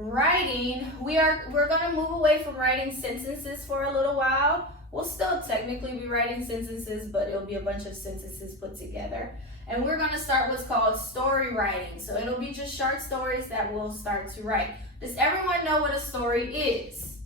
writing, we're going to move away from writing sentences for a little while. We'll still technically be writing sentences, but it'll be a bunch of sentences put together. And we're going to start what's called story writing. So it'll be just short stories that we'll start to write. Does everyone know what a story is?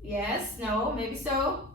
Yes? No? Maybe so?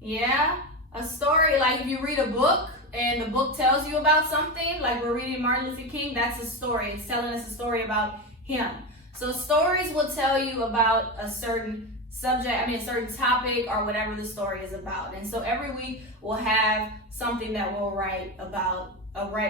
Yeah? A story, like if you read a book and the book tells you about something, like we're reading Martin Luther King, that's a story. It's telling us a story about him. So stories will tell you about a certain subject, a certain topic or whatever the story is about. And so every week we'll have something that we'll write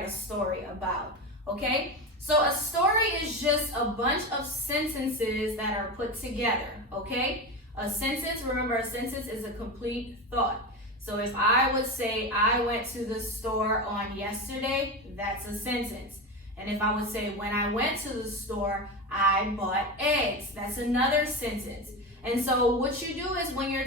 a story about. Okay? So a story is just a bunch of sentences that are put together. Okay? A sentence, remember, a sentence is a complete thought. So if I would say, I went to the store on yesterday, that's a sentence. And if I would say, when I went to the store, I bought eggs, that's another sentence. And so what you do is when you're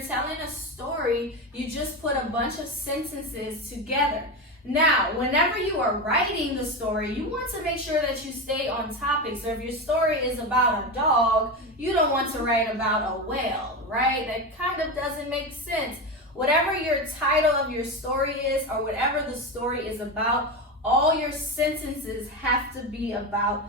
telling a story, you just put a bunch of sentences together. Now, whenever you are writing the story, you want to make sure that you stay on topic. So if your story is about a dog, you don't want to write about a whale, right? That kind of doesn't make sense. Whatever your title of your story is or whatever the story is about, all your sentences have to be about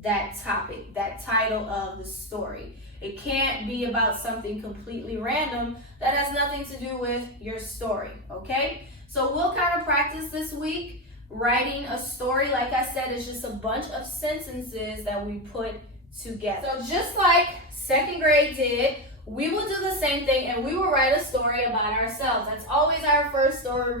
that topic, that title of the story. It can't be about something completely random that has nothing to do with your story, okay? So we'll kind of practice this week. Writing a story, like I said, is just a bunch of sentences that we put together. So just like second grade did, we will do the same thing and we will write a story about ourselves. That's always our first story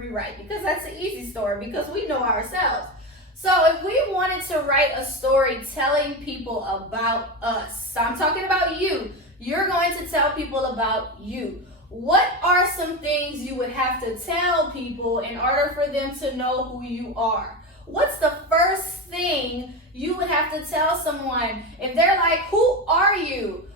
we write because that's an easy story because we know ourselves. So if we wanted to write a story telling people about us, so I'm talking about you, you're going to tell people about you. What are some things you would have to tell people in order for them to know who you are? What's the first thing you would have to tell someone if they're like, who are you?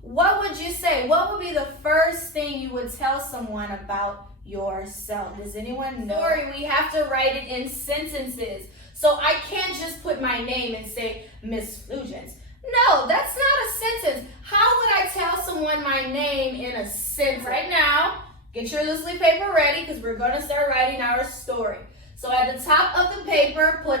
What would you say? What would be the first thing you would tell someone about yourself? Does anyone know? We have to write it in sentences. So I can't just put my name and say Miss Flugence. No, that's not a sentence. How would I tell someone my name in a sentence? Right now, get your loose leaf paper ready because we're going to start writing our story. So at the top of the paper, put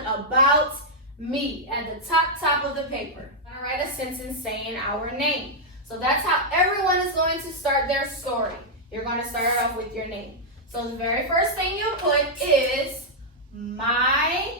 about me. At the top of the paper. I'm going to write a sentence saying our name. So that's how everyone is going to start their story. You're going to start off with your name. So the very first thing you put is my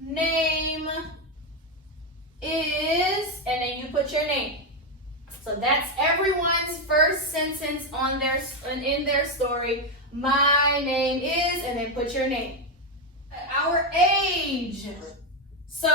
name is, and then you put your name. So that's everyone's first sentence in their story. My name is, and then put your name. Our age. So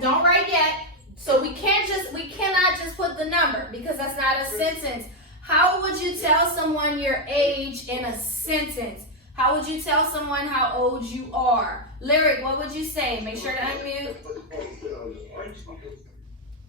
don't write yet. So we cannot just put the number because that's not a sentence. How would you tell someone your age in a sentence? How would you tell someone how old you are? Lyric, what would you say? Make sure to unmute.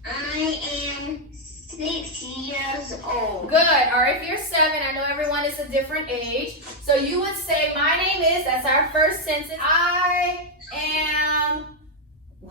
I am 6 years old. Good. Or if you're 7, I know everyone is a different age. So you would say, my name is, that's our first sentence. I am,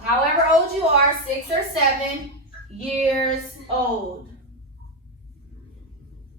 however old you are, 6 or 7 years old.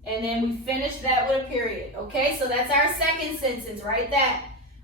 And then we finish that with a period. Okay, so that's our second sentence. Write that.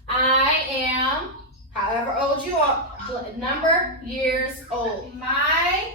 I am, however old you are, number, years old. My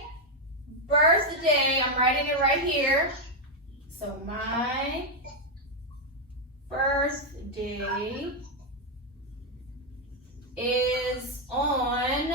birthday, I'm writing it right here. So my birthday is on,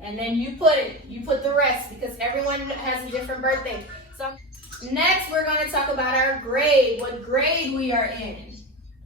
and then you put the rest because everyone has a different birthday. So next, we're going to talk about our grade, what grade we are in.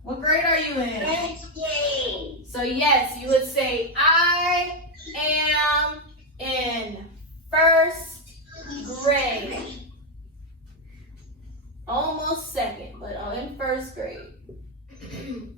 What grade are you in? First grade. So yes, you would say, I am in first grade. Almost second, but in first grade.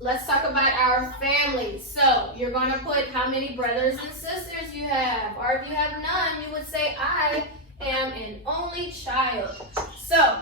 Let's talk about our family. So you're going to put how many brothers and sisters you have. Or if you have none, you would say, I am an only child. So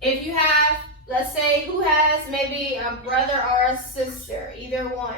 if you have, let's say, who has maybe a brother or a sister, either one.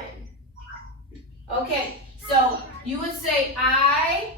Okay, so you would say, I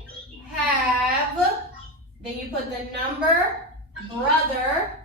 Then you put the number, brother,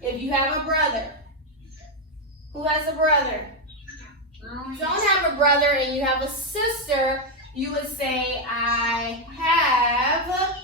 if you have a brother. Who has a brother? If you don't have a brother and you have a sister, you would say, I have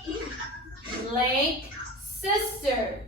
blank sister.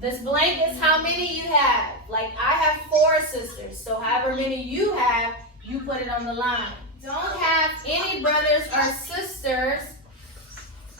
This blank is how many you have. Like I have 4 sisters, so however many you have, you put it on the line. Don't have any brothers or sisters,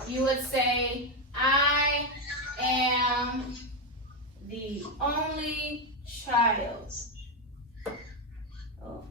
you would say, I am the only child. Oh.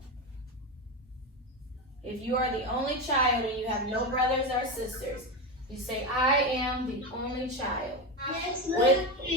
If you are the only child and you have no brothers or sisters, you say, I am the only child.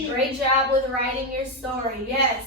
Great job with writing your story. Yes.